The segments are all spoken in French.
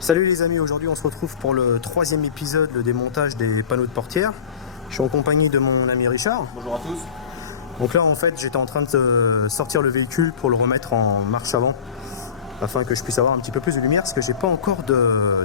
Salut les amis, aujourd'hui on se retrouve pour le troisième épisode, le démontage des panneaux de portière. Je suis en compagnie de mon ami Richard. Bonjour à tous. Donc là en fait j'étais en train de sortir le véhicule pour le remettre en marche avant afin que je puisse avoir un petit peu plus de lumière parce que j'ai pas encore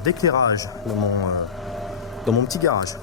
d'éclairage dans mon petit garage.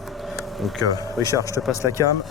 Donc Richard, je te passe la cam.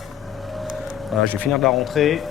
Voilà, je vais finir de la rentrée.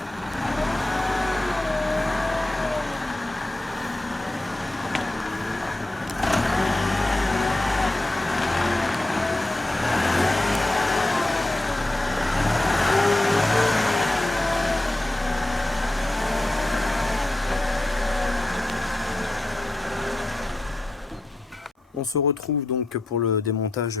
On se retrouve donc pour le démontage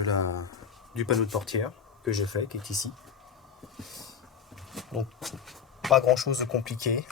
du panneau de portière que j'ai fait, qui est ici. Donc pas grand chose de compliqué.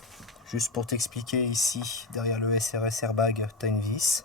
Juste pour t'expliquer, ici, derrière le SRS airbag, tu as une vis.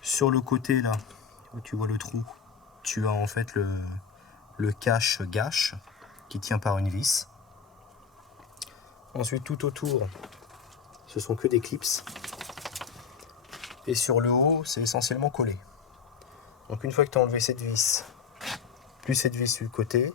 Sur le côté là, où tu vois le trou, tu as en fait le cache-gâche qui tient par une vis. Ensuite tout autour, ce sont que des clips. Et sur le haut, c'est essentiellement collé. Donc une fois que tu as enlevé cette vis, plus cette vis sur le côté,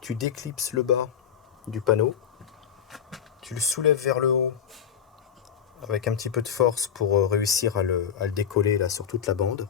tu déclipses le bas du panneau, tu le soulèves vers le haut avec un petit peu de force pour réussir à le décoller là sur toute la bande.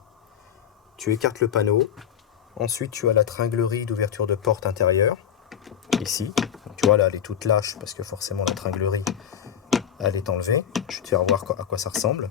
Tu écartes le panneau, ensuite tu as la tringlerie d'ouverture de porte intérieure, ici. Donc, tu vois là elle est toute lâche parce que forcément la tringlerie elle est enlevée. Je vais te faire voir à quoi ça ressemble.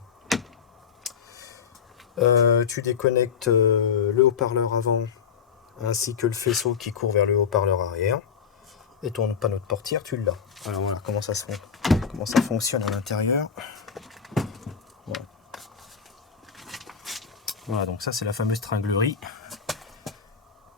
Tu déconnectes le haut-parleur avant ainsi que le faisceau qui court vers le haut-parleur arrière et ton panneau de portière tu l'as. Alors voilà comment ça fonctionne à l'intérieur. Voilà, donc ça c'est la fameuse tringlerie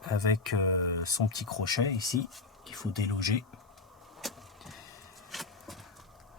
avec son petit crochet ici qu'il faut déloger.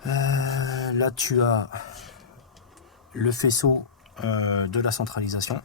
Là tu as le faisceau de la centralisation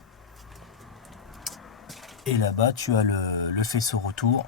et là-bas tu as le faisceau retour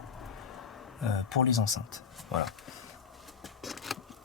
pour les enceintes. Voilà.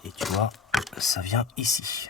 Et tu vois, ça vient ici.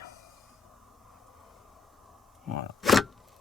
Voilà.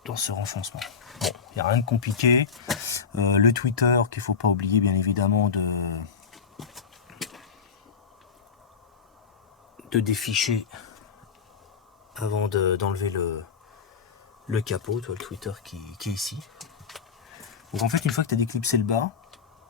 Dans ce renfoncement. Bon, il n'y a rien de compliqué. Le tweeter qu'il ne faut pas oublier bien évidemment de déficher avant d'enlever le capot, toi, le tweeter qui est ici. Donc en fait une fois que tu as déclipsé le bas,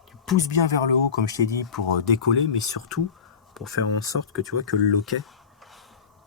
tu pousses bien vers le haut comme je t'ai dit pour décoller, mais surtout pour faire en sorte que tu vois que le loquet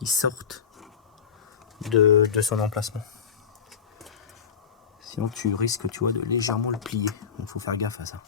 il sorte de son emplacement. Sinon tu risques tu vois de légèrement le plier. Donc il faut faire gaffe à ça.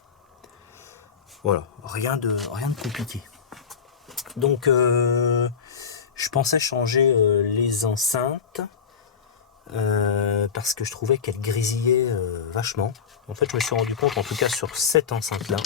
Voilà, rien de compliqué. Donc je pensais changer les enceintes parce que je trouvais qu'elles grisillaient vachement. En fait je me suis rendu compte, en tout cas sur cette enceinte là,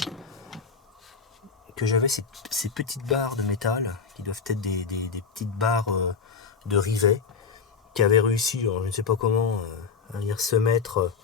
que j'avais ces petites barres de métal qui doivent être des petites barres de rivet qui avaient réussi, alors je ne sais pas comment, à venir se mettre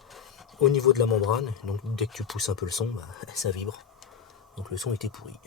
au niveau de la membrane. Donc dès que tu pousses un peu le son, bah, ça vibre. Donc le son était pourri.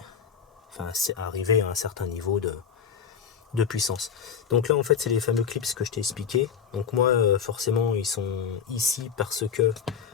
Enfin, c'est arrivé à un certain niveau de puissance. Donc là en fait c'est les fameux clips que je t'ai expliqué. Donc moi forcément ils sont ici parce que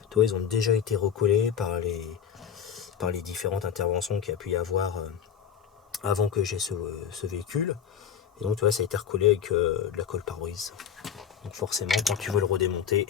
tu vois, ils ont déjà été recollés par les différentes interventions qu'il y a pu y avoir avant que j'ai ce véhicule. Et donc tu vois ça a été recollé avec de la colle pare-brise. Donc forcément quand tu veux le redémonter,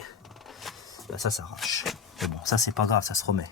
bah, ça s'arrache. Mais bon ça c'est pas grave, ça se remet.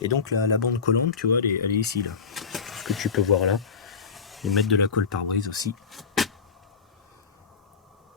Et donc la bande collante tu vois elle est ici là. Ce que tu peux voir là. Et mettre de la colle pare-brise aussi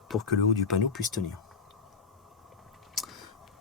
pour que le haut du panneau puisse tenir.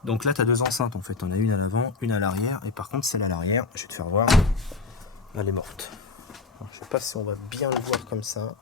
Donc là tu as deux enceintes en fait, on a une à l'avant, une à l'arrière, et par contre celle à l'arrière, je vais te faire voir, elle est morte. Alors, je sais pas si on va bien le voir comme ça.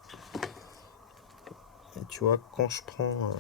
Et tu vois quand je prends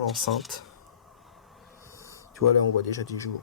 l'enceinte, Tu vois, là, on voit déjà 10 jours.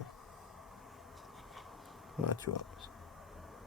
Voilà, tu vois.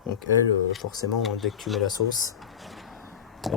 Donc elle, forcément, dès que tu mets la sauce,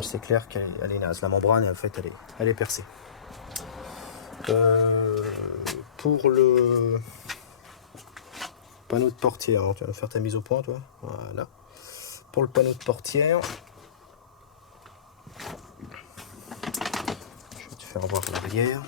c'est clair qu'elle est naze. La membrane, en fait, elle est percée. Pour le panneau de portière, alors, tu vas faire ta mise au point, toi. Voilà. Pour le panneau de portière, je vais te faire voir l'arrière.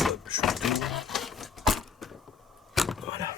Hop, je tourne. Voilà.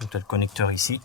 Donc tu as le connecteur ici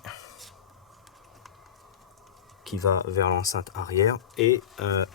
qui va vers l'enceinte arrière et le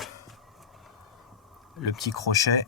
petit crochet,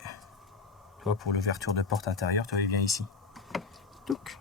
tu vois, pour l'ouverture de porte intérieure, tu vois, il vient ici. Touc.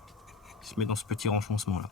Il se met dans ce petit renfoncement là.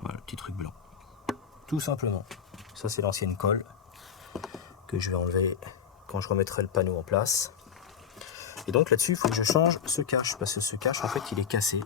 Voilà, le petit truc blanc. Tout simplement. Ça c'est l'ancienne colle que je vais enlever quand je remettrai le panneau en place. Et donc là-dessus, il faut que je change ce cache parce que ce cache en fait il est cassé.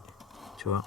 Tu vois.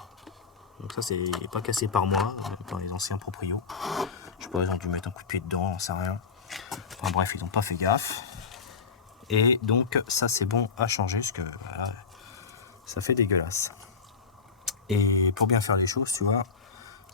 Donc ça c'est pas cassé par moi, par les anciens proprios. Je sais pas, ils ont dû mettre un coup de pied dedans, on sait rien. Enfin bref, ils n'ont pas fait gaffe. Et donc ça c'est bon à changer parce que voilà, ça fait dégueulasse. Et pour bien faire les choses, tu vois,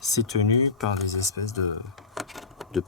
c'est tenu par des espèces de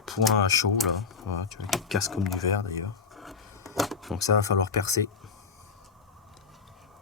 points à chaud là. Voilà, tu vois, qui cassent comme du verre d'ailleurs. Donc ça va falloir percer.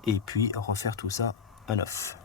Et puis refaire tout ça à neuf.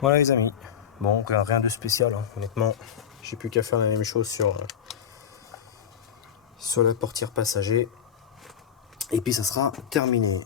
Voilà les amis. Bon, rien de spécial, hein. Honnêtement, j'ai plus qu'à faire la même chose sur la portière passager. Et puis ça sera terminé.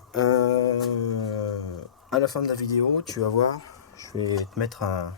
À la fin de la vidéo, tu vas voir, je vais te mettre un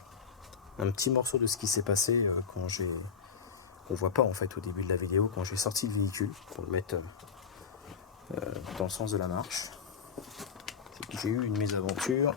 petit morceau de ce qui s'est passé quand j'ai... On voit pas en fait au début de la vidéo, quand j'ai sorti le véhicule, pour le mettre dans le sens de la marche. C'est que j'ai eu une mésaventure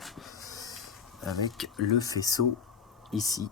avec le faisceau ici.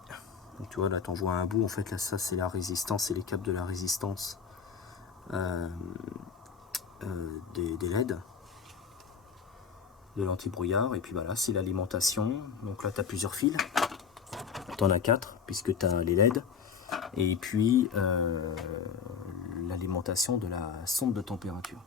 Donc, tu vois, là, tu en vois un bout. En fait, là, ça, c'est la résistance, c'est les câbles de la résistance des LED, de l'anti-brouillard. Et puis voilà, c'est l'alimentation. Donc là, tu as plusieurs fils. Tu en as 4, puisque tu as les LED. Et puis, l'alimentation de la sonde de température.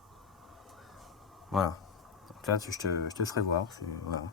Voilà. Donc là, je te ferai voir. Voilà.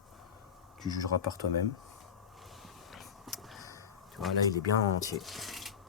Tu jugeras par toi-même. Tu vois, là, il est bien entier.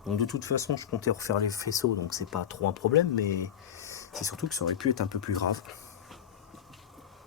Donc de toute façon, je comptais refaire les faisceaux, donc c'est pas trop un problème, mais c'est surtout que ça aurait pu être un peu plus grave.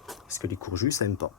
Parce que les courjus, ça aime pas.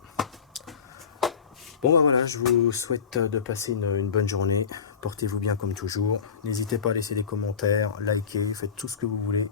Bon bah voilà, je vous souhaite de passer une bonne journée. Portez-vous bien comme toujours. N'hésitez pas à laisser des commentaires, liker, faites tout ce que vous voulez.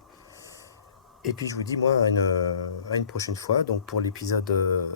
Et puis je vous dis moi à une prochaine fois, donc pour l'épisode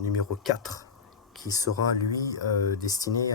numéro 4, qui sera lui destiné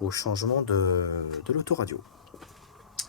au changement de l'autoradio.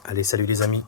Allez, salut les amis!